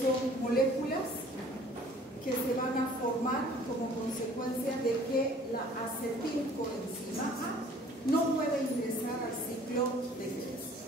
son moléculas que se van a formar como consecuencia de que la acetilcoenzima A no puede ingresar al ciclo de Krebs.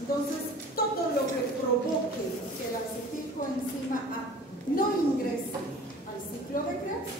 Entonces, todo lo que provoque que la acetilcoenzima A no ingrese al ciclo de Krebs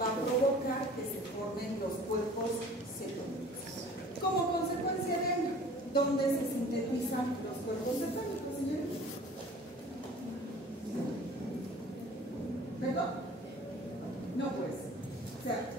va a provocar que se formen los cuerpos cetónicos. Como consecuencia de ello, ¿dónde se sintetizan los cuerpos cetónicos, señores? ¿Perdón? No, pues. O sea,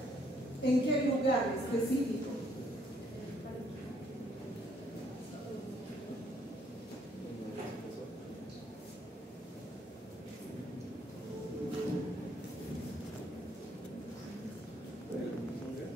¿en qué lugar específico?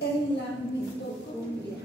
En la mitocondria.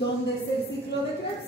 ¿Dónde es el ciclo de Krebs?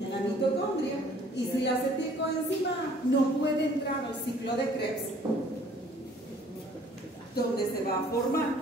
En la mitocondria. Y si la acetilcoenzima no puede entrar al ciclo de Krebs, ¿dónde se va a formar?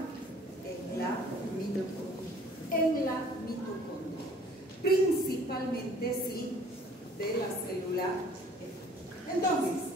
En la mitocondria. En la mitocondria. Principalmente, sí, de la célula. Entonces,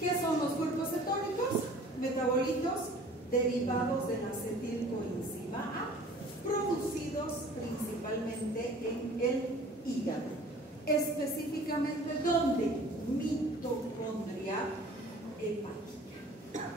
¿qué son los cuerpos cetónicos? Metabolitos derivados de la acetilcoenzima A, producidos principalmente en el hígado. Específicamente, ¿dónde? Mitocondria hepática.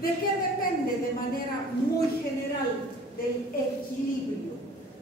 ¿De qué depende de manera muy general del equilibrio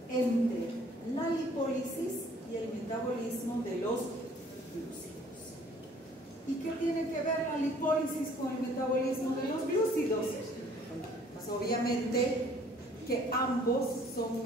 entre la lipólisis y el metabolismo de los glúcidos? ¿Y qué tiene que ver la lipólisis con el metabolismo de los glúcidos? Pues obviamente que ambos son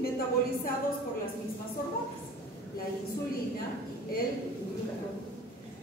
metabolizados por las mismas hormonas, la insulina y el glucagón.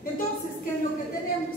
Entonces, ¿qué es lo que tenemos?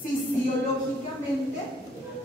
Fisiológicamente,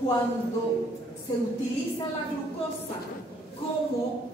cuando se utiliza la glucosa como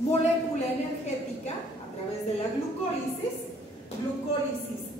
molécula energética a través de la glucólisis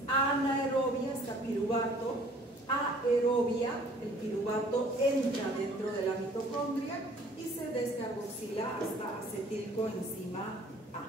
anaerobia, está piruvato, aerobia, el piruvato entra dentro de la mitocondria y se descarboxila hasta acetilcoenzima A.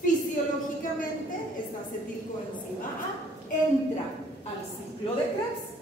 Fisiológicamente, esta acetilcoenzima A entra al ciclo de Krebs.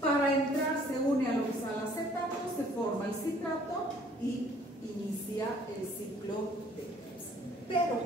Para entrar se une al oxalacetato, se forma el citrato y inicia el ciclo de Krebs. Pero,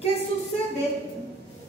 ¿qué sucede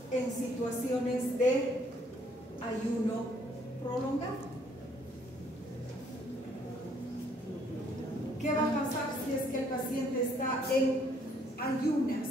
en situaciones de ayuno prolongado? ¿Qué va a pasar si es que el paciente está en ayunas?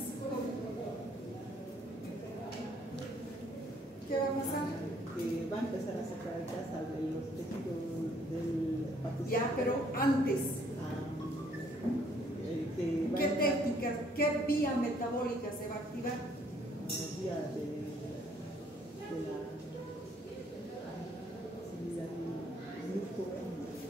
¿Qué va a pasar? Que va a empezar a sacar grasa de los tejidos del participante. Ya, pero antes. ¿Qué técnica, qué vía metabólica se va a activar? Vía de la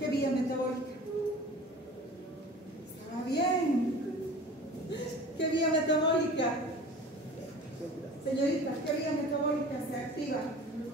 ¿Qué vía metabólica? Estaba bien. ¿Qué vía metabólica? Señorita, ¿qué vía metabólica se activa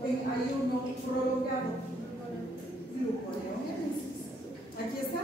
en ayuno prolongado? Gluconeogénesis. Aquí está.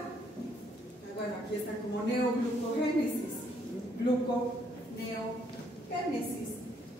Bueno, aquí está como neoglucogénesis. Gluconeogénesis.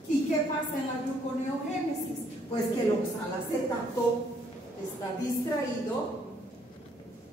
¿Y qué pasa en la gluconeogénesis? Pues que el oxalacetato está distraído,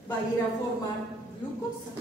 va a ir a formar glucosa.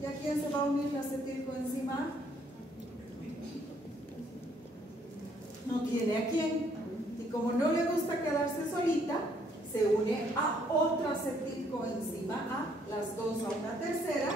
¿Y a quién se va a unir la acetilcoenzima? No tiene a quién. Y como no le gusta quedarse solita, se une a otra acetilcoenzima A, las dos a una tercera,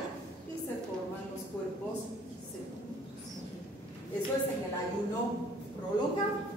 y se forman los cuerpos cetónicos. Eso es en el ayuno prolongado.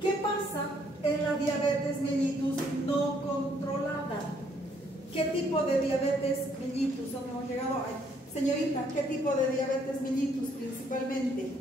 ¿Qué pasa en la diabetes mellitus no controlada? ¿Qué tipo de diabetes mellitus? ¿Dónde hemos llegado? Ay, señorita, ¿qué tipo de diabetes mellitus principalmente?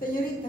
Señorita.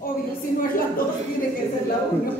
Obvio, si no es la 2, tiene que ser la 1.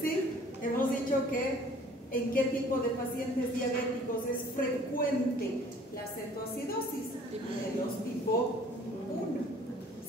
¿Sí? Hemos dicho que en qué tipo de pacientes diabéticos es frecuente la cetoacidosis, en los tipo 1.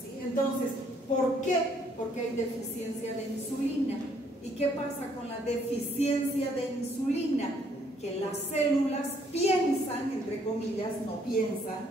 ¿Sí? Entonces, ¿Por qué? Porque hay deficiencia de insulina. ¿Y qué pasa con la deficiencia de insulina? Que las células piensan, entre comillas, no piensan,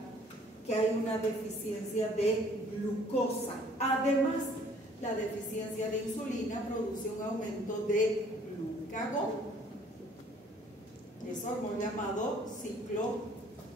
que hay una deficiencia de glucosa. Además, la deficiencia de insulina produce un aumento de glucagón. Es hormona llamado ciclo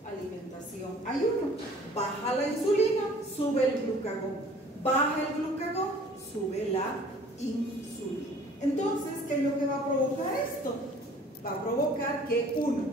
alimentación-ayuno. Baja la insulina, sube el glucagón. Baja el glucagón, sube la insulina. Entonces, ¿qué es lo que va a provocar esto? Va a provocar que, uno,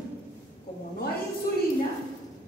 como no hay insulina,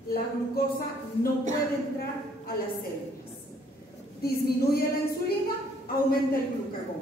la glucosa no puede entrar a las células. Disminuye la insulina, aumenta el glucagón.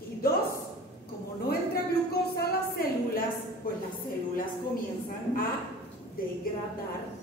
Y dos, como no entra glucosa a las células, pues las células comienzan a degradar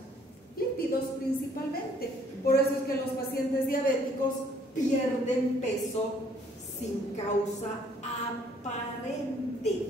lípidos principalmente. Por eso es que los pacientes diabéticos pierden peso sin causa aparente.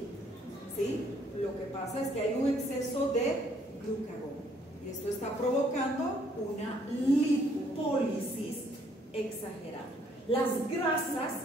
¿Sí? Lo que pasa es que hay un exceso de glucagón. Y esto está provocando una lipólisis exagerada. Las grasas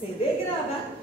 se degradan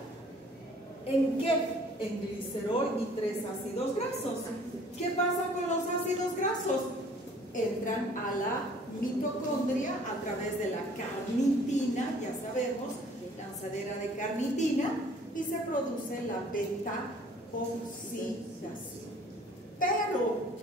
¿en qué? En glicerol y 3 ácidos grasos. ¿Qué pasa con los ácidos grasos? Entran a la mitocondria a través de la carnitina, ya sabemos, lanzadera de carnitina, y se produce la beta-oxidación. Pero,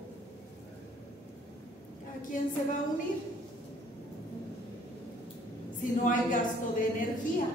¿a quién se va a unir? Si no hay gasto de energía,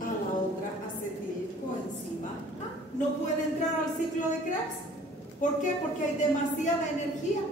a la otra acetilcoenzima A. No puede entrar al ciclo de Krebs. ¿Por qué? Porque hay demasiada energía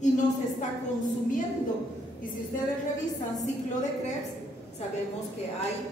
y no se está consumiendo. Y si ustedes revisan ciclo de Krebs, sabemos que hay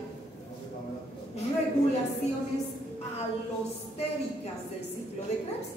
regulaciones alostéricas del ciclo de Krebs.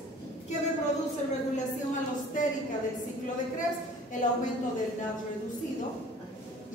¿Qué me produce regulación alostérica del ciclo de Krebs? El aumento del NAD reducido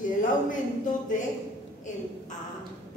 y el aumento del ATP.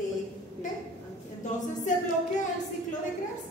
Entonces se bloquea el ciclo de Krebs,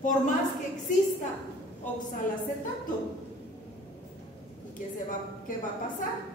por más que exista oxalacetato. ¿Y qué va a pasar?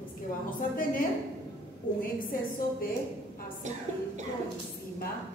Pues que vamos a tener un exceso de acetilcoenzima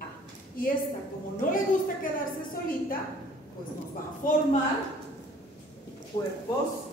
A. Y esta, como no le gusta quedarse solita, pues nos va a formar cuerpos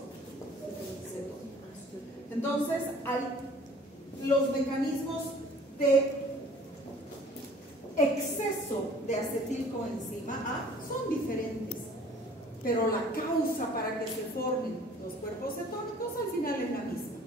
cetónicos. Entonces, los mecanismos de exceso de acetilcoenzima A son diferentes, pero la causa para que se formen los cuerpos cetónicos al final es la misma.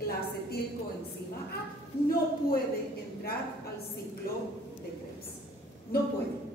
La acetilcoenzima A no puede entrar al ciclo de Krebs. No puede.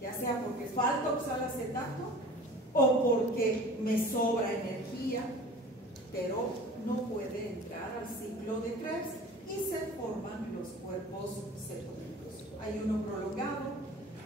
Ya sea porque falta oxalacetato o porque me sobra energía, pero no puede entrar al ciclo de Krebs y se forman los cuerpos cetónicos. Ayuno prolongado,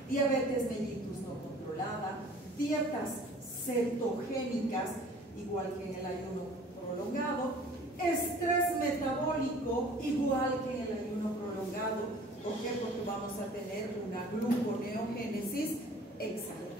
diabetes mellitus no controlada, dietas cetogénicas, igual que en el ayuno prolongado, estrés metabólico, igual que en el ayuno prolongado. ¿Por qué? Porque vamos a tener una gluconeogénesis exagerada.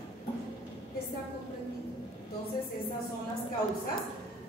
¿Está comprendido? Entonces, estas son las causas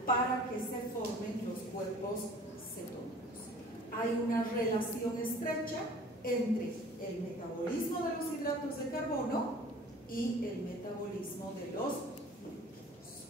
para que se formen los cuerpos cetónicos. Hay una relación estrecha entre el metabolismo de los hidratos de carbono y el metabolismo de los lípidos.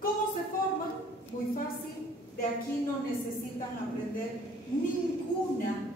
¿Cómo se forman? Muy fácil. De aquí no necesitan aprender ninguna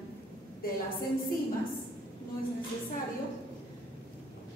de las enzimas, no es necesario.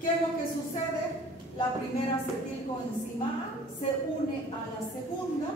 ¿Qué es lo que sucede? La primera acetilcoenzima A se une a la segunda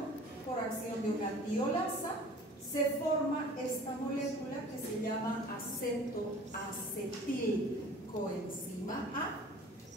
por acción de una tiolasa. Se forma esta molécula que se llama acetoacetilcoenzima A,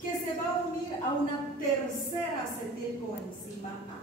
que se va a unir a una tercera acetilcoenzima A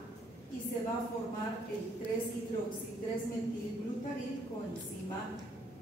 y se va a formar el 3-hidroxi-3-metilglutarilcoenzima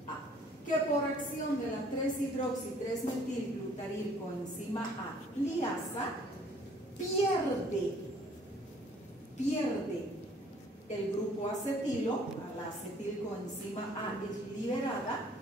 A, que por acción de la 3-hidroxi-3-metilglutarilcoenzima A liasa pierde el grupo acetilo, la acetilcoenzima A es liberada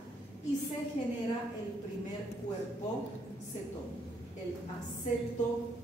y se genera el primer cuerpo cetónico, el acetoacetato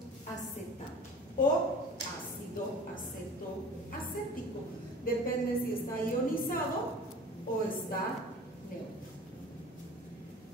o ácido ácido acetoacético. Depende si está ionizado o está neutro.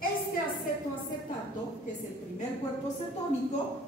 Este acetoacetato, que es el primer cuerpo cetónico,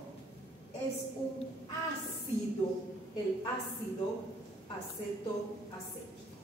es un ácido, el ácido acetoacético.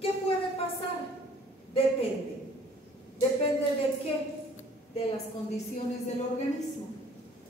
¿Qué puede pasar? Depende. ¿Depende de qué? De las condiciones del organismo.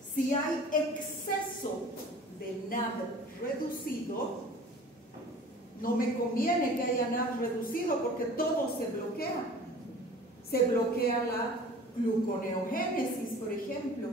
Si hay exceso de NAD reducido, no me conviene que haya NAD reducido porque todo se bloquea. Se bloquea la gluconeogénesis, por ejemplo.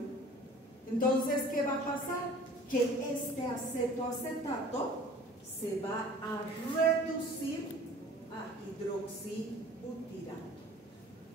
Entonces, ¿qué va a pasar? Que este acetoacetato se va a reducir a hidroxibutirato.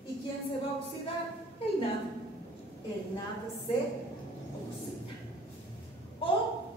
¿Y quién se va a oxidar? El NAD. El NAD se oxida. O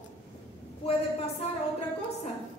puede pasar otra cosa,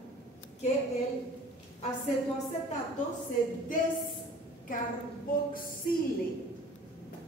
que el acetoacetato se descarboxile.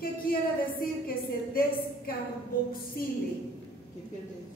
¿Qué quiere decir que se descarboxile?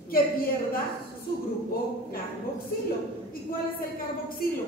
Que pierda su grupo carboxilo. ¿Y cuál es el carboxilo?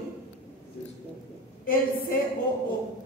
El COOH.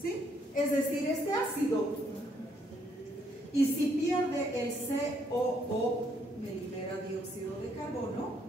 ¿Sí? Es decir, este ácido. Y si pierde el COO, me libera dióxido de carbono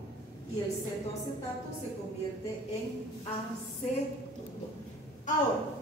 y el cetoacetato se convierte en acetona. Ahora,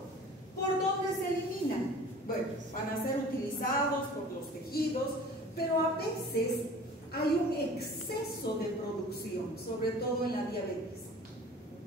¿por dónde se eliminan? Bueno, van a ser utilizados por los tejidos, pero a veces hay un exceso de producción, sobre todo en la diabetes.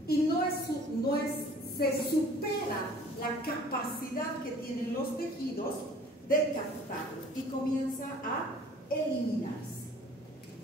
Y se supera la capacidad que tienen los tejidos de captarlo y comienza a eliminarse.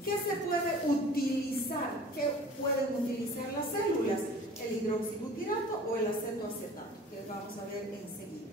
¿Qué se puede utilizar? ¿Qué pueden utilizar las células? El hidroxibutirato o el acetoacetato, que vamos a ver enseguida.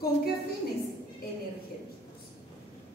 ¿Con qué fines? Energéticos.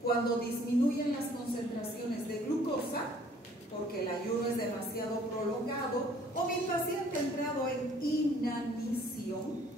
Cuando disminuyen las concentraciones de glucosa, porque el ayuno es demasiado prolongado, o mi paciente ha entrado en inanición,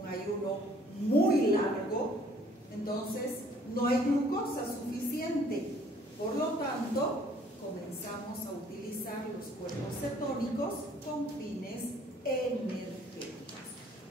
un ayuno muy largo, entonces no hay glucosa suficiente. Por lo tanto, comenzamos a utilizar los cuerpos cetónicos con fines energéticos.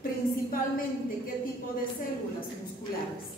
Principalmente, ¿qué tipo de células musculares?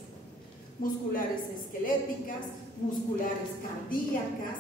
Musculares esqueléticas, musculares cardíacas.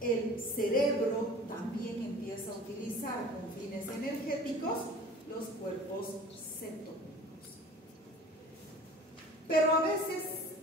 El cerebro también empieza a utilizar con fines energéticos los cuerpos cetónicos. Pero a veces,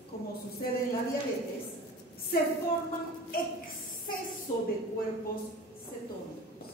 como sucede en la diabetes, se forman exceso de cuerpos cetónicos.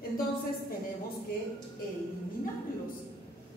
Entonces tenemos que eliminarlos.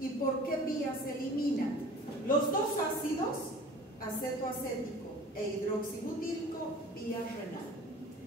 ¿Y por qué vías se eliminan? Los dos ácidos, acetoacético e hidroxibutírico, vía renal.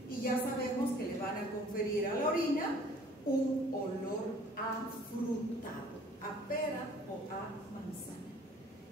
Y ya sabemos que le van a conferir a la orina un olor afrutado, a pera o a manzana.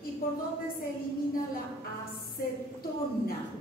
¿Y por dónde se elimina la acetona?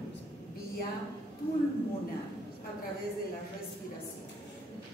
Vía pulmonar, a través de la respiración.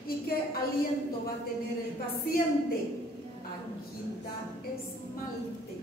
¿Y qué aliento va a tener el paciente? Agita esmalte.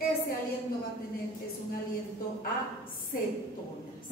Ese aliento va a tener, es un aliento a cetonas.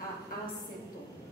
A acetona.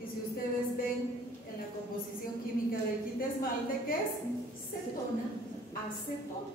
Y si ustedes ven en la composición química del quita esmalte, ¿qué es? Cetona, acetona.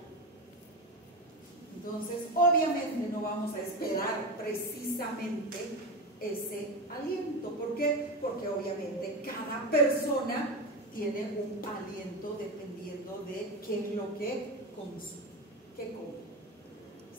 Entonces, obviamente no vamos a esperar precisamente ese aliento. ¿Por qué? Porque obviamente cada persona tiene un aliento dependiendo de qué es lo que consume, qué come.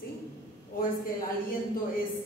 ¿Sí? O es que el aliento es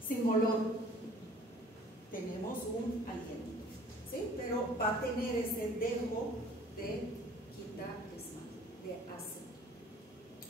sin olor. Tenemos un aliento, ¿sí? Pero va a tener ese dejo de quita esmalte, de ácido.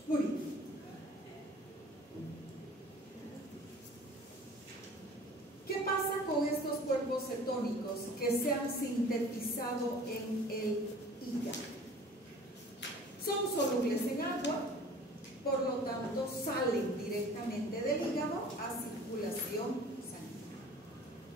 Muy bien. ¿Qué pasa con estos cuerpos cetónicos que se han sintetizado en el hígado? Son solubles en agua, por lo tanto salen directamente del hígado a circulación sanguínea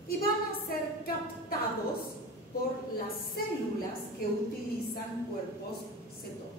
y van a ser captados por las células que utilizan cuerpos cetónicos.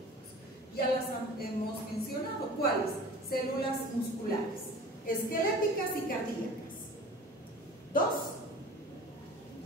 Ya las hemos mencionado. ¿Cuáles? Células musculares. esqueléticas y cardíacas. 2,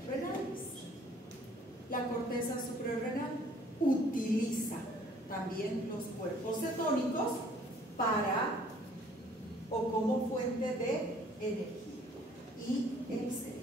renales. La corteza suprarrenal utiliza también los cuerpos cetónicos para o como fuente de energía. Y el cerebro,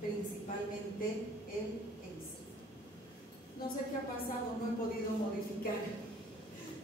principalmente el encéfalo. No sé qué ha pasado, no he podido modificar,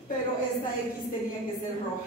pero esta X tenía que ser roja.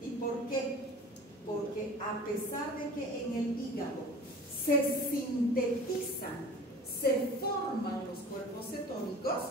¿Y por qué? Porque a pesar de que en el hígado se sintetizan, se forman los cuerpos cetónicos,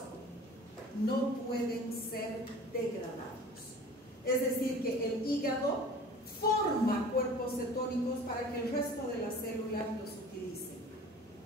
no pueden ser degradados. Es decir, que el hígado forma cuerpos cetónicos para que el resto de las células los utilicen,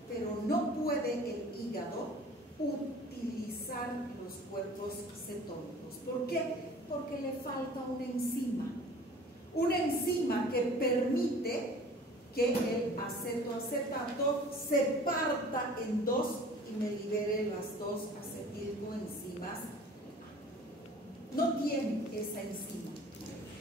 pero no puede el hígado utilizar los cuerpos cetónicos. ¿Por qué? Porque le falta una enzima que permite que el acetoacetato se parta en dos y me libere las dos acetilcoenzimas. No tiene esa enzima,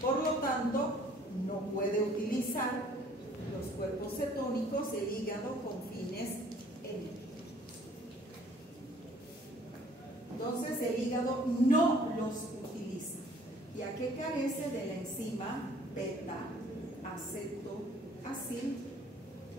por lo tanto no puede utilizar los cuerpos cetónicos el hígado con fines energéticos. Entonces el hígado no los utiliza, ya que carece de la enzima beta acetoacil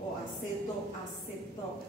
o acetoaceto.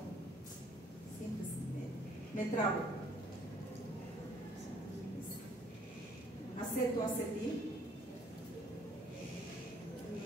Siempre me trabo. Acetoacetil.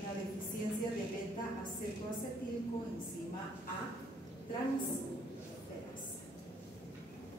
La deficiencia de beta-acetoacetilcoenzima A transferasa,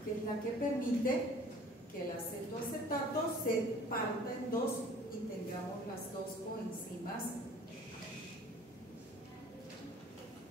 que es la que permite que el acetoacetato se parta en dos y tengamos las dos coenzimas.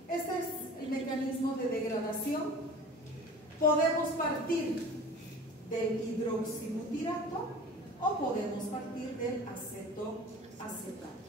Este es el mecanismo de degradación. Podemos partir del hidroxibutirato o podemos partir del acetoacetato.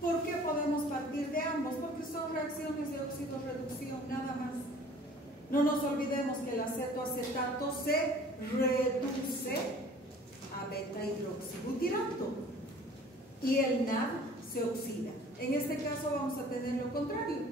¿Por qué podemos partir de ambos? Porque son reacciones de oxidorreducción, nada más. No nos olvidemos que el acetoacetato se reduce a beta-hidroxibutirato y el NAD se oxida. En este caso vamos a tener lo contrario.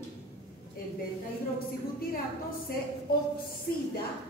El beta-hidroxibutirato se oxida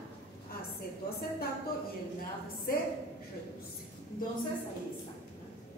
a acetoacetato y el NAD se reduce. Entonces, ahí está.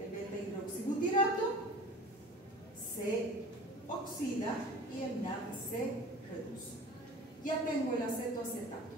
El beta-hidroxibutirato se oxida y el NAD se reduce. Ya tengo el acetoacetato.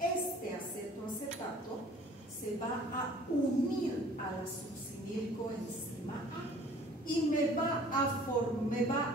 Este acetoacetato se va a unir a la succinilcoenzima A y me va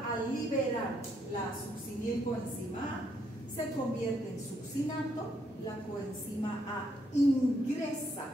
a liberar la succinilcoenzima A. Se convierte en succinato, la coenzima A ingresa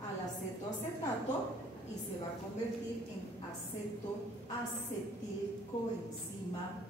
al acetoacetato y se va a convertir en acetoacetilcoenzima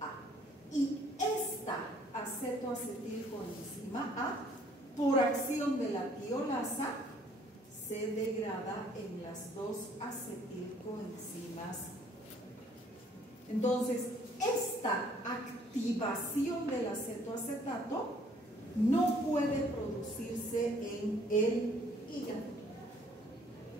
A. Y esta acetoacetilcoenzima A, por acción de la tiolasa, se degrada en las dos acetilcoenzimas. Entonces, esta activación del acetoacetato no puede producirse en el hígado.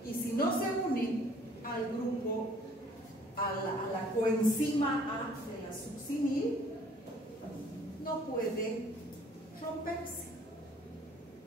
Y si no se une al grupo, a la coenzima A de la succinil, no puede romperse.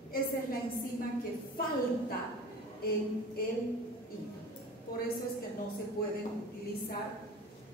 Esa es la enzima que falta en el hígado. Por eso es que no se pueden utilizar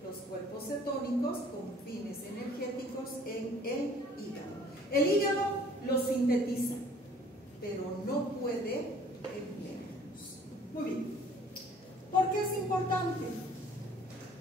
los cuerpos cetónicos con fines energéticos en el hígado. El hígado los sintetiza, pero no puede emplearlos. Muy bien. ¿Por qué es importante?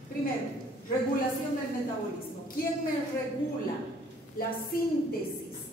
Primero, regulación del metabolismo. ¿Quién me regula la síntesis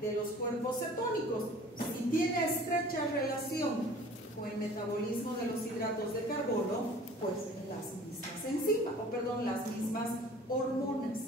de los cuerpos cetónicos? Si tiene estrecha relación con el metabolismo de los hidratos de carbono, pues las mismas enzimas, las mismas hormonas,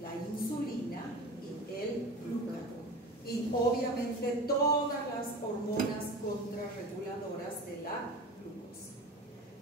la insulina y el glucagón. Y obviamente todas las hormonas contrarreguladoras de la glucosa.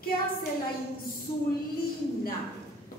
¿Qué hace la insulina?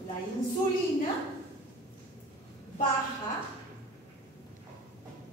La insulina baja,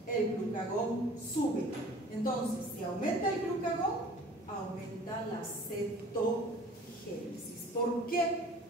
el glucagón sube. Entonces, si aumenta el glucagón, aumenta la cetogénesis. ¿Por qué?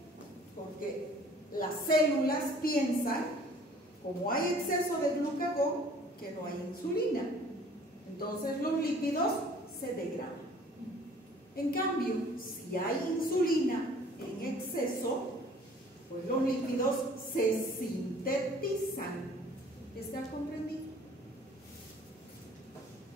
porque las células piensan, como hay exceso de glucagón, que no hay insulina. Entonces los lípidos se degradan. En cambio, si hay insulina en exceso, pues los lípidos se sintetizan. ¿Está comprendido?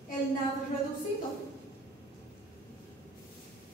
El NAD reducido.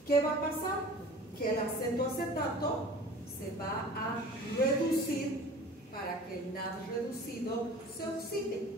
¿Qué va a pasar? Que el acetoacetato se va a reducir para que el NAD reducido se oxide.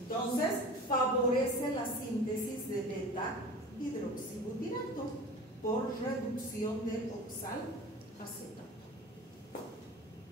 Entonces, favorece la síntesis de beta-hidroxibutirato por reducción del oxalacetato.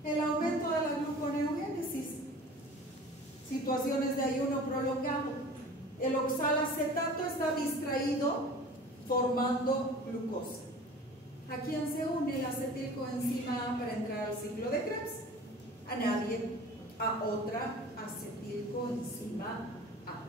El aumento de la gluconeogénesis. Situaciones de ayuno prolongado. El oxalacetato está distraído formando glucosa. ¿A quién se une el acetilcoenzima A para entrar al ciclo de Krebs? A nadie. A otra acetilcoenzima A.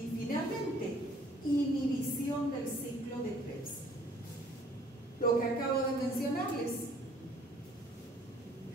Y finalmente, inhibición del ciclo de Krebs. Lo que acabo de mencionarles.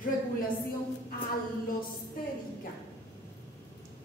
Regulación alostérica,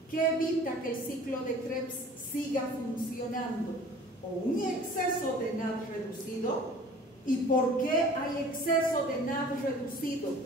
que evita que el ciclo de Krebs siga funcionando, o un exceso de NAD reducido. ¿Y por qué hay exceso de NAD reducido?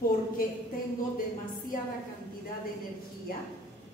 Porque tengo demasiada cantidad de energía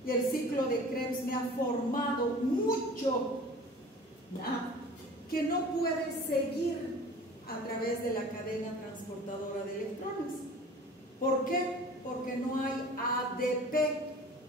y el ciclo de Krebs me ha formado mucho NAD que no puede seguir a través de la cadena transportadora de electrones. ¿Por qué? Porque no hay ADP.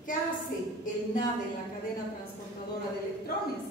¿Qué hace el NAD en la cadena transportadora de electrones?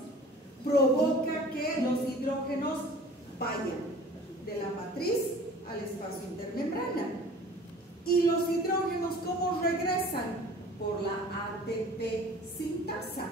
Provoca que los hidrógenos vayan de la matriz al espacio intermembrana. ¿Y los hidrógenos cómo regresan? Por la ATP sintasa.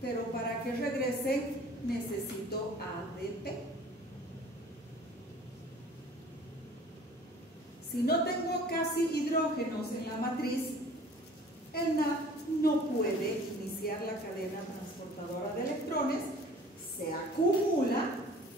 Pero para que regresen necesito ADP. Si no tengo casi hidrógenos en la matriz, el NAD no puede iniciar la cadena transportadora de electrones, se acumula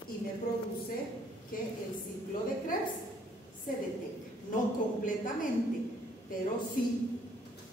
y me produce que el ciclo de Krebs se detenga. No completamente, pero sí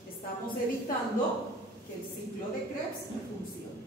estamos evitando que el ciclo de Krebs funcione.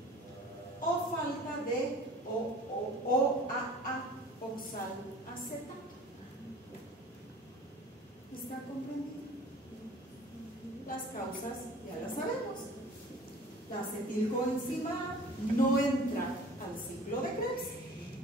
O falta de OAA, oxalacetato. ¿Está comprendido? Las causas ya las sabemos. La acetilcoenzima no entra al ciclo de Krebs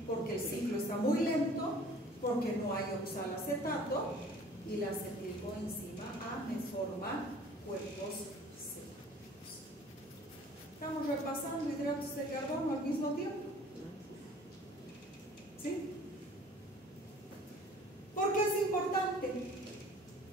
porque el ciclo está muy lento, porque no hay oxalacetato y la acetilcoenzima A me forma cuerpos cetónicos. Estamos repasando hidratos de carbono al mismo tiempo. ¿Sí? ¿Por qué es importante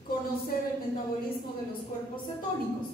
conocer el metabolismo de los cuerpos cetónicos?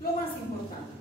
Lo más importante,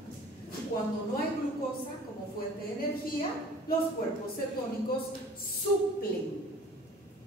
cuando no hay glucosa como fuente de energía, los cuerpos cetónicos suplen.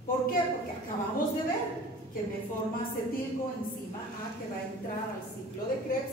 ¿Por qué? Porque acabamos de ver que me forma acetilcoenzima A que va a entrar al ciclo de Krebs.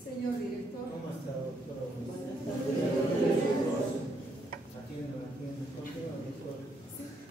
Señor director. ¿Cómo está, doctora? Buenas tardes.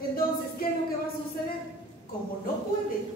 Entonces, ¿qué es lo que va a suceder? Como no puede,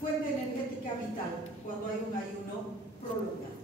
fuente energética vital cuando hay un ayuno prolongado.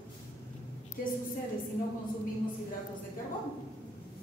¿Qué sucede si no consumimos hidratos de carbono?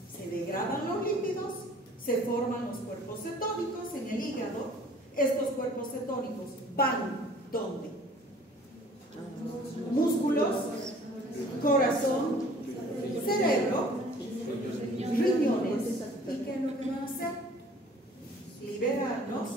Se degradan los lípidos, se forman los cuerpos cetónicos en el hígado. Estos cuerpos cetónicos van ¿dónde? Músculos, corazón, cerebro, riñones. ¿Y qué es lo que van a hacer? Liberarnos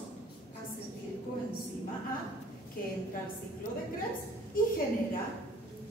acetilcoenzima A que entra al ciclo de Krebs y genera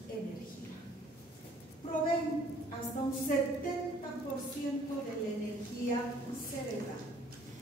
energía. Proveen hasta un 70% de la energía cerebral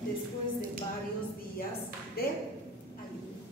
después de varios días de ayuno.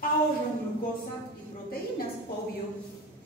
Ahorran glucosa y proteínas, obvio.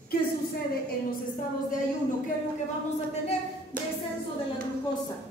¿Qué sucede en los estados de ayuno? ¿Qué es lo que vamos a tener? Descenso de la glucosa.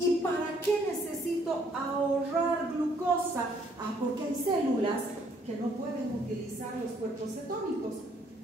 ¿Y para qué necesito ahorrar glucosa? Porque hay células que no pueden utilizar los cuerpos cetónicos.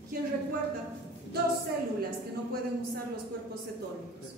¿Quién recuerda? Dos células que no pueden usar los cuerpos cetónicos.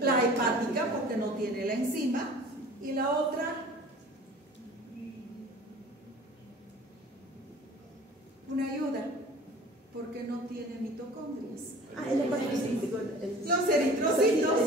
La hepática, porque no tiene la enzima, Y la otra, una ayuda, porque no tiene mitocondrias. Los eritrocitos.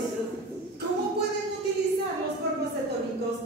¿Cómo pueden utilizar los cuerpos cetónicos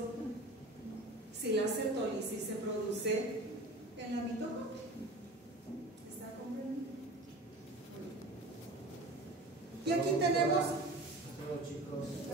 si la cetólisis se produce en la mitocondria? ¿Está comprendiendo? Y aquí tenemos.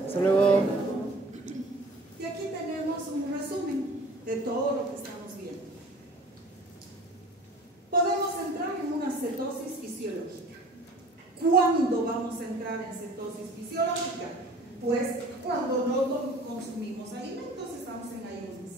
Hasta luego. Y aquí tenemos un resumen de todo lo que estamos viendo. Podemos entrar en una cetosis fisiológica. ¿Cuándo vamos a entrar en cetosis fisiológica? Pues cuando no consumimos alimentos, estamos en ayunas.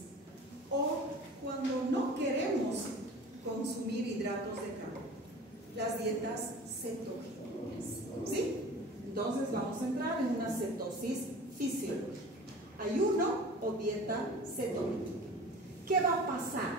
O cuando no queremos consumir hidratos de carbono. Las dietas cetogénicas. ¿Sí? Entonces vamos a entrar en una cetosis fisiológica. Ayuno o dieta cetónica. ¿Qué va a pasar?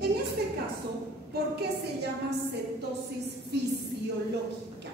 En este caso, ¿por qué se llama cetosis fisiológica?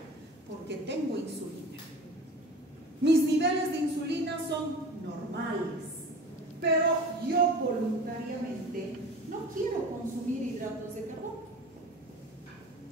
Porque tengo insulina. Mis niveles de insulina son normales, pero yo voluntariamente no quiero consumir hidratos de carbono.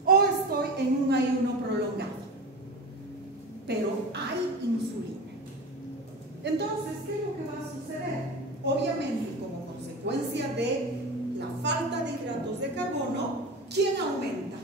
O estoy en un ayuno prolongado, pero hay insulina. Entonces, ¿qué es lo que va a suceder? Obviamente, como consecuencia de la falta de hidratos de carbono, ¿quién aumenta?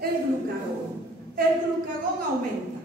El glucagón. El glucagón aumenta.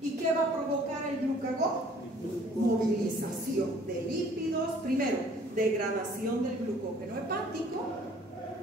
¿Y qué va a provocar el glucagón? Movilización de lípidos, primero, degradación del glucógeno hepático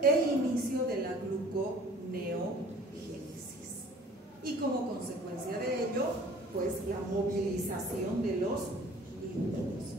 e inicio de la gluconeogénesis. Y como consecuencia de ello, pues la movilización de los lípidos.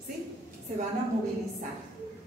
¿Sí? Se van a movilizar.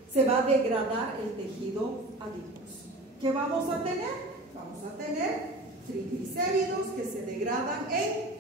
Se va a degradar el tejido adiposo. ¿Qué vamos a tener? Vamos a tener triglicéridos que se degradan en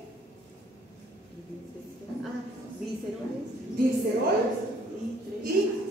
glicerol y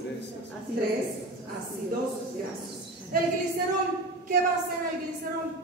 3 ácidos grasos. El glicerol, ¿qué va a hacer el glicerol?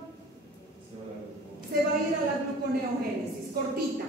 Se va a ir a la gluconeogénesis, cortita,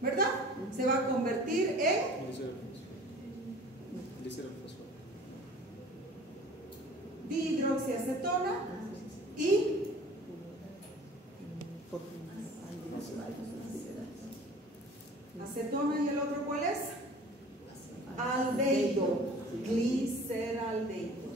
¿verdad? Se va a convertir en dihidroxiacetona y acetona. ¿Y el otro cuál es? Aldehído, gliceraldehído,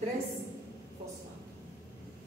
3-fosfato.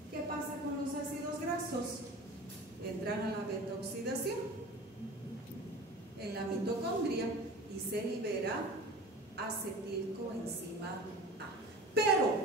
¿Qué pasa con los ácidos grasos? Entran a la beta-oxidación en la mitocondria y se libera acetilcoenzima A. Pero,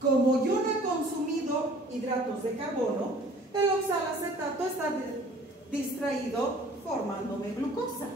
como yo no he consumido hidratos de carbono, el oxalacetato está distraído formándome glucosa.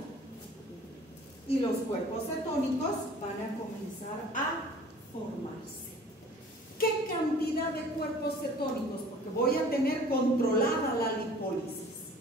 Y los cuerpos cetónicos van a comenzar a formarse. ¿Qué cantidad de cuerpos cetónicos? Porque voy a tener controlada la lipólisis.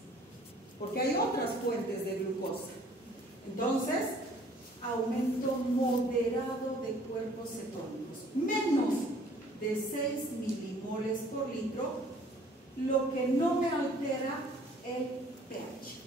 Porque hay otras fuentes de glucosa. Entonces, aumento moderado de cuerpos cetónicos. Menos de 6 milimoles por litro, lo que no me altera el pH.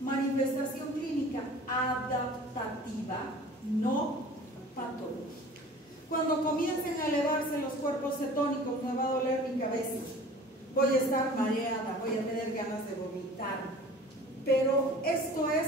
Manifestación clínica adaptativa, no patológica. Cuando comiencen a elevarse los cuerpos cetónicos, me va a doler mi cabeza, voy a estar mareada, voy a tener ganas de vomitar, pero esto es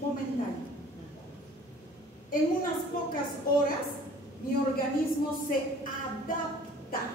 momentáneo. En unas pocas horas mi organismo se adapta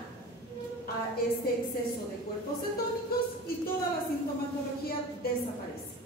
a este exceso de cuerpos cetónicos y toda la sintomatología desaparece.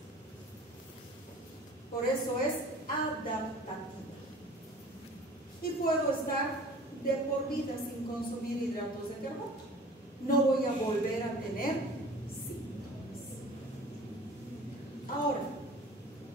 Por eso es adaptativa. Y puedo estar de por vida sin consumir hidratos de carbono. No voy a volver a tener síntomas. Ahora,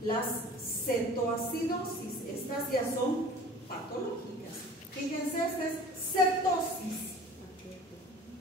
las cetoacidosis, estas ya son patológicas. Fíjense, esta es cetosis.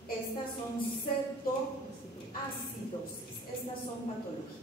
Estas son cetoacidosis. Estas son patológicas.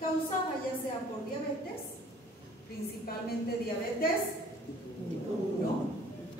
Causada ya sea por diabetes, principalmente diabetes tipo 1,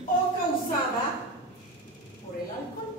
o causada por el alcohol.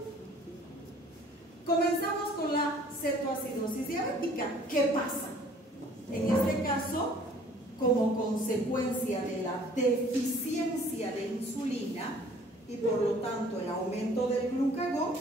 Comenzamos con la cetoacidosis diabética. ¿Qué pasa? En este caso, como consecuencia de la deficiencia de insulina y por lo tanto el aumento del glucagón,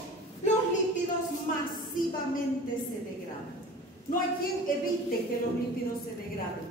los lípidos masivamente se degradan. No hay quien evite que los lípidos se degraden.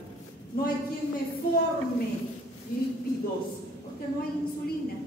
No hay quien me forme lípidos, porque no hay insulina.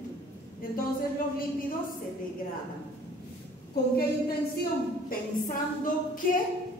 Entonces los lípidos se degradan. ¿Con qué intención? Pensando que,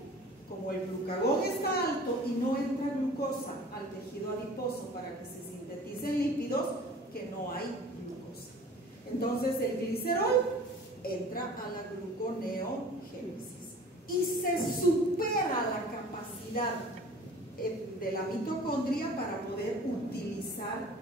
como el glucagón está alto y no entra glucosa al tejido adiposo para que se sinteticen lípidos, que no hay glucosa. Entonces el glicerol entra a la gluconeogénesis y se supera la capacidad de la mitocondria para poder utilizar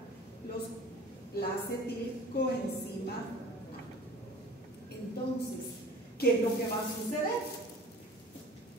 la acetilcoenzima A. Entonces, ¿qué es lo que va a suceder?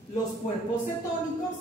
Los cuerpos cetónicos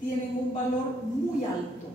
tienen un valor muy alto,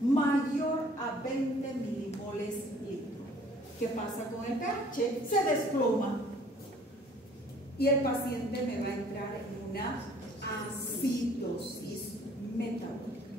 mayor a 20 milimoles litro. ¿Qué pasa con el pH? Se desploma y el paciente me va a entrar en una acidosis metabólica.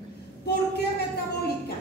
¿Por qué metabólica?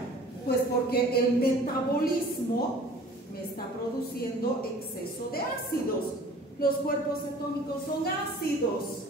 Pues porque el metabolismo me está produciendo exceso de ácidos. Los cuerpos cetónicos son ácidos.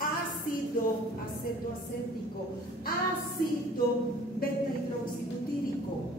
Ácido acetoacético, ácido beta-hidroxibutírico.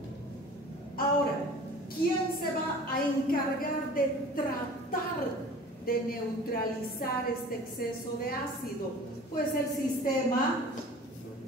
Ahora, ¿quién se va a encargar de tratar de neutralizar este exceso de ácido? Pues el sistema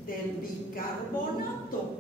del bicarbonato.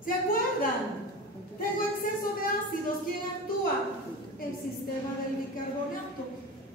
¿Se acuerdan? Tengo exceso de ácidos. ¿Quién actúa? El sistema del bicarbonato.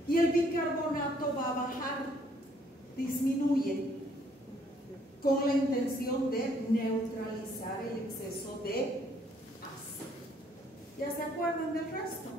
Y el bicarbonato va a bajar, disminuye, con la intención de neutralizar el exceso de ácido. ¿Ya se acuerdan del resto?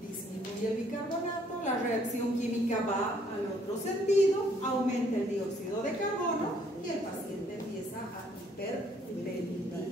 Disminuye el bicarbonato, la reacción química va al otro sentido, aumenta el dióxido de carbono y el paciente empieza a hiperventilar.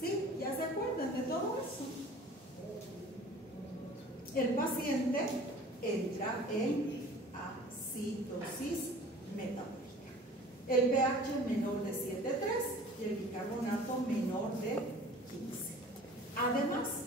¿Sí? ¿Ya se acuerdan de todo eso? El paciente entra en acidosis metabólica. El pH menor de 7,3 y el bicarbonato menor de 15. Además,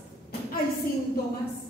hay síntomas: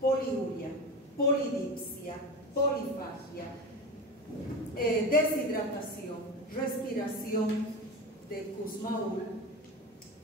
poliuria, polidipsia, polifagia, deshidratación, respiración de Kussmaul.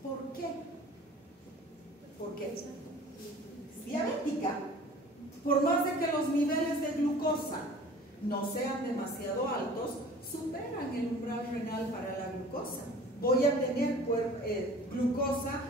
¿Por qué? Porque es diabética. Por más de que los niveles de glucosa no sean demasiado altos, superan el umbral renal para la glucosa. Voy a tener glucosa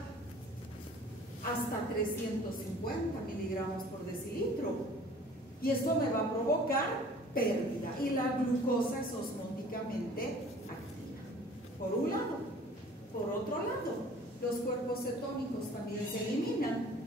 hasta 350 miligramos por decilitro y esto me va a provocar pérdida y la glucosa es osmóticamente activa. Por un lado. Por otro lado, los cuerpos cetónicos también se eliminan.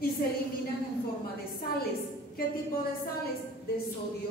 Y se eliminan en forma de sales. ¿Qué tipo de sales? De sodio.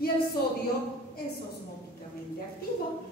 Y el sodio es osmóticamente activo.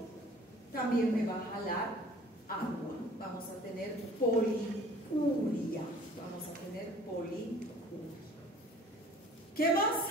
También me va a jalar agua. Vamos a tener poliuria. ¿Qué más?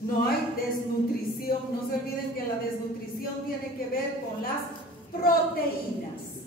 No hay desnutrición. No se olviden que la desnutrición tiene que ver con las proteínas.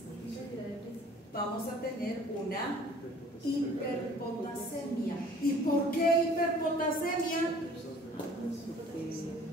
Vamos a tener una hiperpotasemia. ¿Y por qué hiperpotasemia?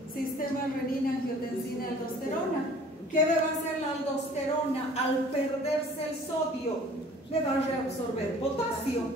Sistema renina, angiotensina, aldosterona. ¿Qué me va a hacer la aldosterona al perderse el sodio? Me va a reabsorber potasio.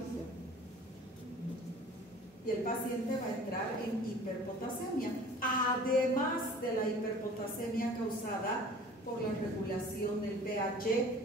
Y el paciente va a entrar en hiperpotasemia. Además de la hiperpotasemia causada por la regulación del pH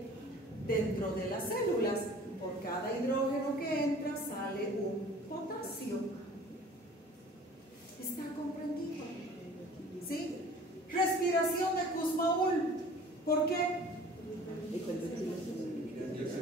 dentro de las células, por cada hidrógeno que entra sale un potasio. ¿Está comprendido? ¿Sí? Respiración de Kussmaul. ¿Por qué?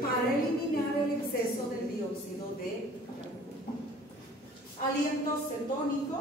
Para eliminar el exceso del dióxido de carbono. Aliento cetónico.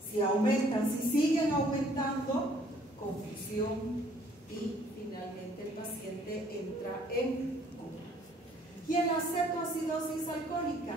Si aumentan, si siguen aumentando, confusión y finalmente finalmente el paciente entra en coma. Y en la cetoacidosis alcohólica,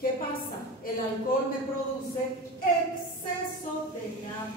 ¿qué pasa? El alcohol me produce exceso de NAD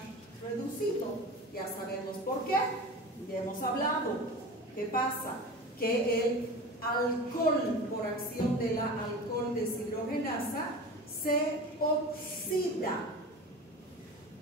reducido. Ya sabemos por qué, ya hemos hablado. ¿Qué pasa? Que el alcohol, por acción de la alcohol deshidrogenasa, se oxida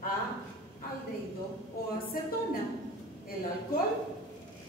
a aldehído o acetona, el alcohol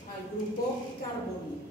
al grupo carbonilo.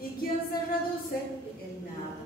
¿Y quién se reduce? El NAD.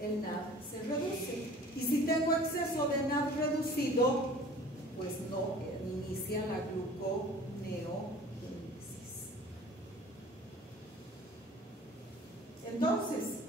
El NAD se reduce. Y si tengo exceso de NAD reducido, pues no inicia la gluconeogénesis. Entonces,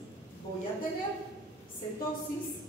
voy a tener cetosis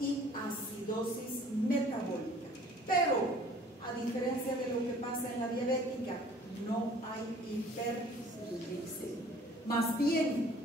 y acidosis metabólica. Pero, a diferencia de lo que pasa en la diabética, no hay hiperglicemia. Más bien,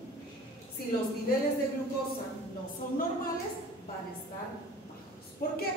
si los niveles de glucosa no son normales, van a estar bajos. ¿Por qué?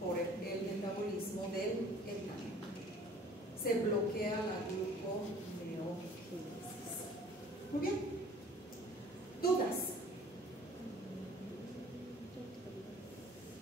Por el metabolismo del etanol. Se bloquea la gluconeogénesis. Muy bien. ¿Dudas?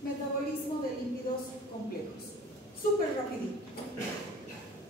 Metabolismo de lípidos complejos. Súper rapidito.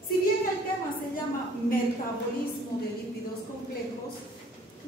Si bien el tema se llama metabolismo de lípidos complejos,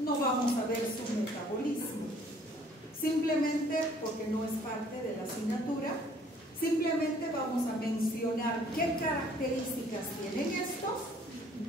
no vamos a ver su metabolismo. Simplemente porque no es parte de la asignatura, simplemente vamos a mencionar qué características tienen estos,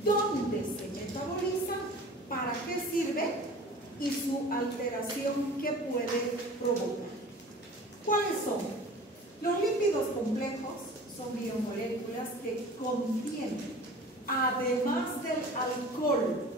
dónde se metabolizan, para qué sirve y su alteración que puede provocar. ¿Cuáles son? Los lípidos complejos son biomoléculas que contienen, además del alcohol,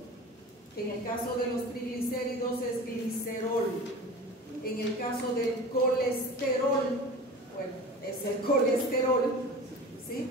en el caso de los triglicéridos es glicerol, en el caso del colesterol, bueno, es el colesterol, ¿sí?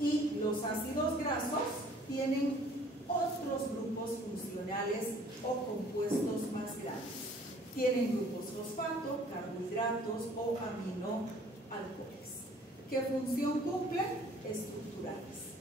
Y los ácidos grasos tienen otros grupos funcionales o compuestos más grandes. Tienen grupos fosfato, carbohidratos o aminoalcoholes. ¿Qué función cumplen? Estructurales.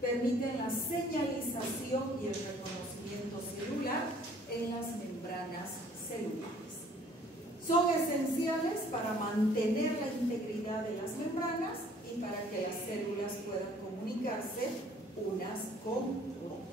Permiten la señalización y el reconocimiento celular en las membranas celulares. Son esenciales para mantener la integridad de las membranas y para que las células puedan comunicarse unas con otras.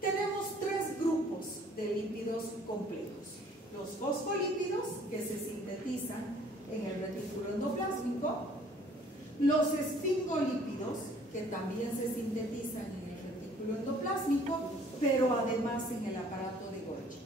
Tenemos tres grupos de lípidos complejos. Los fosfolípidos, que se sintetizan en el retículo endoplásmico, los esfingolípidos, que también se sintetizan en el retículo endoplásmico, pero además en el aparato de Golgi,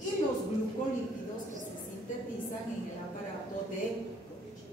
y los glucolípidos, que se sintetizan en el aparato de Golgi.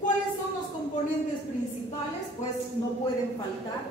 ¿Cuáles son los componentes principales? Pues no pueden faltar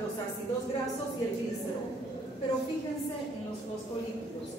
los ácidos grasos y el glicerol. Pero fíjense en los fosfolípidos,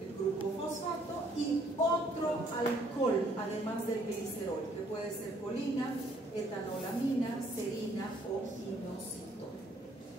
el grupo fosfato y otro alcohol, además del glicerol, que puede ser colina, etanolamina, serina o inositol.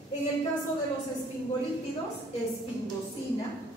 En el caso de los esfingolípidos, esfingosina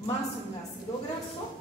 más un ácido graso,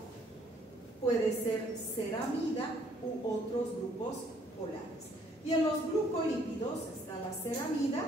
puede ser ceramida u otros grupos polares. Y en los glucolípidos está la ceramida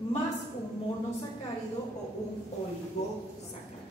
más un monosacárido o un oligosacárido.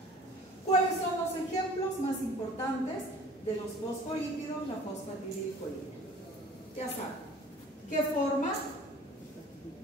¿Cuáles son los ejemplos más importantes de los fosfolípidos? La fosfatidilcolina. Ya saben. ¿Qué forma?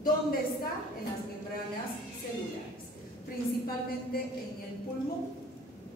¿Dónde está? En las membranas celulares, principalmente en el pulmón,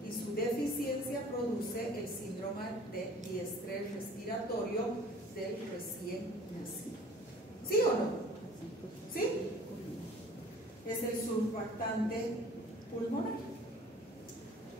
y su deficiencia produce el síndrome de diestrés respiratorio del recién nacido. ¿Sí o no? ¿Sí? Es el surfactante pulmonar.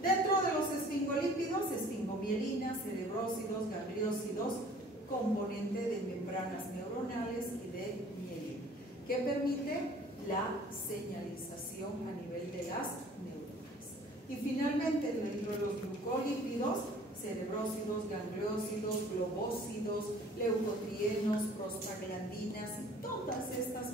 Dentro de los esfingolípidos, esfingomielina, cerebrósidos, gangliósidos, componente de membranas neuronales y de mielina, que permite la señalización a nivel de las neuronas. Y finalmente, dentro de los glucolípidos, cerebrósidos, gangliósidos, globósidos, leucotrienos, prostaglandinas y todas estas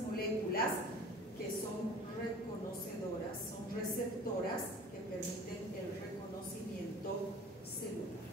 moléculas que son reconocedoras, son receptoras que permiten el reconocimiento celular.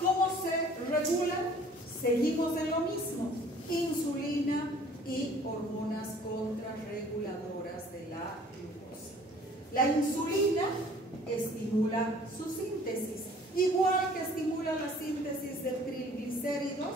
¿Cómo se regulan? Se seguimos en lo mismo, insulina y hormonas contrarreguladoras de la glucosa. La insulina estimula su síntesis, igual que estimula la síntesis de triglicéridos,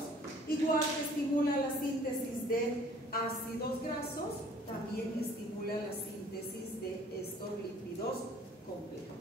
igual que estimula la síntesis de ácidos grasos, también estimula la síntesis de estos lípidos complejos.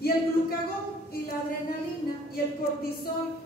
Y el glucagón y la adrenalina y el cortisol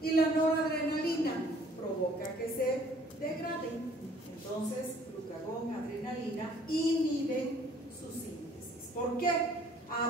y la noradrenalina provoca que se degraden. Entonces, glucagón, adrenalina inhiben su síntesis. ¿Por qué?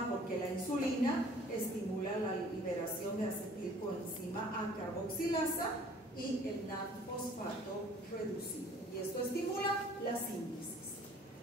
Porque la insulina estimula la liberación de acetilcoenzima A carboxilasa y el NAD-fosfato reducido. Y esto estimula la síntesis.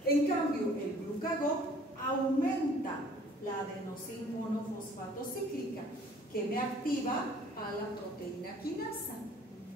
En cambio, el glucagón aumenta la adenosín-monofosfato cíclica, que me activa a la proteína quinasa.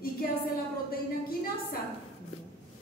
¿Y qué hace la proteína quinasa?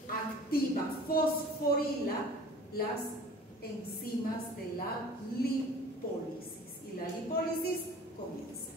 Activa, fosforila las enzimas de la lipólisis. Y la lipólisis comienza.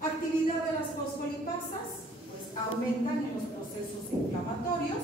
Actividad de las fosfolipasas, pues aumentan en los procesos inflamatorios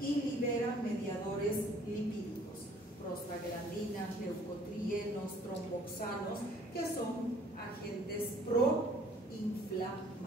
y liberan mediadores lipídicos, prostaglandinas, leucotrienos, tromboxanos, que son agentes proinflamatorios.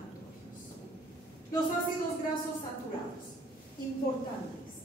Los ácidos grasos saturados, importantes.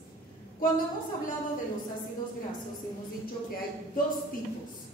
Cuando hemos hablado de los ácidos grasos, hemos dicho que hay dos tipos,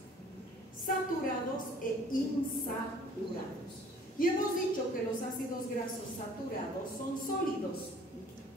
saturados e insaturados. Y hemos dicho que los ácidos grasos saturados son sólidos,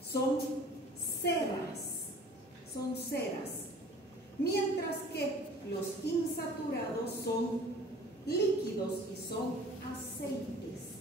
son ceras, mientras que los insaturados son líquidos y son aceites.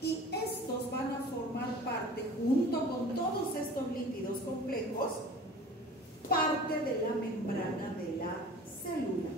Y estos van a formar parte, junto con todos estos lípidos complejos, parte de la membrana de la célula.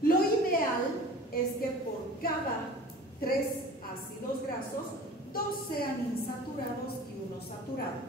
Lo ideal es que por cada 3 ácidos grasos, 2 sean insaturados y 1 saturado.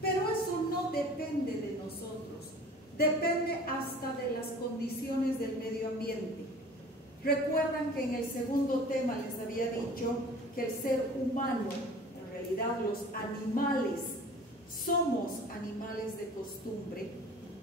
Pero eso no depende de nosotros, depende hasta de las condiciones del medio ambiente. Recuerdan que en el segundo tema les había dicho que el ser humano, en realidad los animales, somos animales de costumbre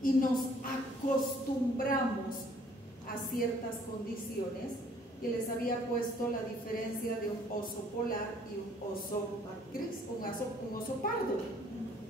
y nos acostumbramos a ciertas condiciones, y les había puesto la diferencia de un oso polar y un oso gris, un oso pardo,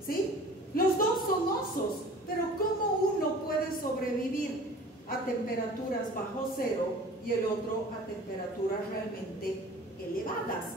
¿sí? Los dos son osos, pero ¿cómo uno puede sobrevivir a temperaturas bajo cero y el otro a temperaturas realmente elevadas?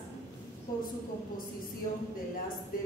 Por su composición de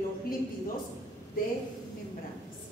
los lípidos de membranas.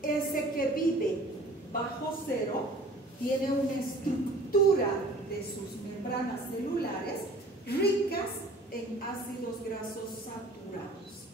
Ese que vive bajo cero tiene una estructura de sus membranas celulares ricas en ácidos grasos saturados,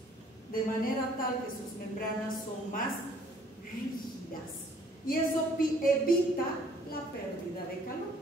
de manera tal que sus membranas son más rígidas, y eso evita la pérdida de calor.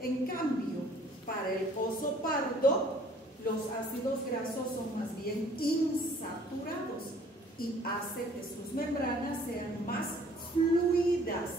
En cambio, para el oso pardo, los ácidos grasos son más bien insaturados y hace que sus membranas sean más fluidas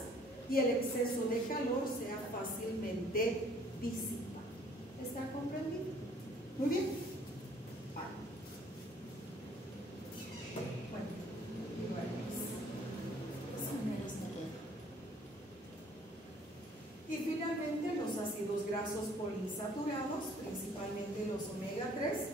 y el exceso de calor sea fácilmente disipado. ¿Está comprendido? Muy bien. Vale. Bueno, y finalmente los ácidos grasos poliinsaturados, principalmente los omega 3,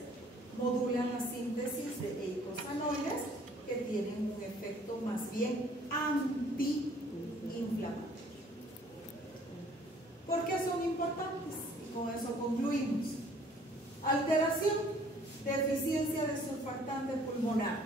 modulan la síntesis de eicosanoides que tienen un efecto más bien antiinflamatorio. ¿Por qué son importantes? Y con eso concluimos. Alteración, deficiencia de surfactante pulmonar.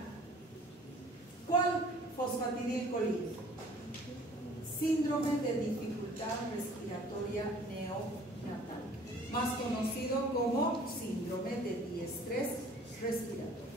¿Cuál? Fosfatidilcolina. Síndrome de dificultad respiratoria neonatal, más conocido como síndrome de diestrés respiratorio.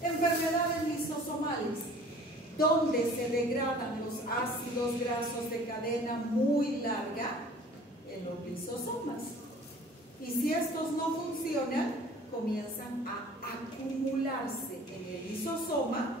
Enfermedades lisosomales, donde se degradan los ácidos grasos de cadena muy larga en los lisosomas. Y si estos no funcionan, comienzan a acumularse en el lisosoma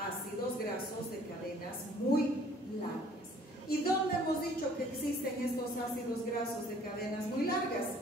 ácidos grasos de cadenas muy largas. ¿Y dónde hemos dicho que existen estos ácidos grasos de cadenas muy largas?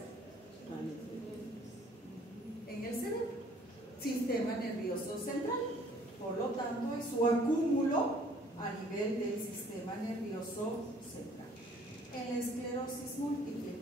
el cerebro, sistema nervioso central. Por lo tanto, es su acúmulo a nivel del sistema nervioso central. En la esclerosis múltiple,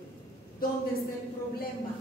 ¿dónde está el problema?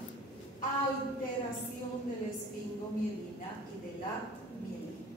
Alteración de la esfingomielina y de la mielina,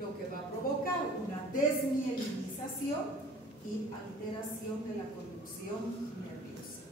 lo que va a provocar una desmielinización y alteración de la conducción nerviosa.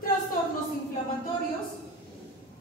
Trastornos inflamatorios,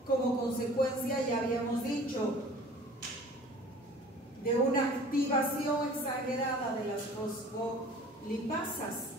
como consecuencia, ya habíamos dicho, de una activación exagerada de las fosfolipasas.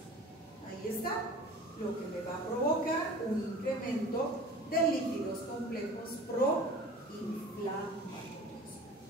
Ahí está, lo que me va a provocar un incremento de lípidos complejos proinflamatorios.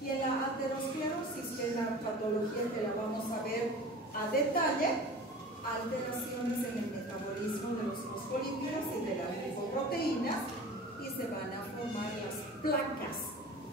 Y en la aterosclerosis, que es la patología que la vamos a ver a detalle, alteraciones en el metabolismo de los fosfolípidos y de las lipoproteínas, y se van a formar las placas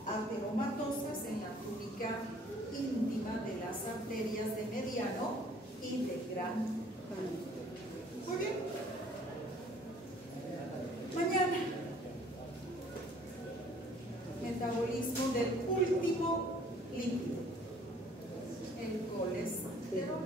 ateromatosas en la túnica íntima de las arterias de mediano y de gran diámetro. Muy bien. Mañana, metabolismo del último lípido, el colesterol.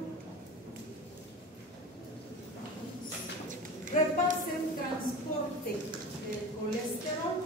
Repasen transporte del colesterol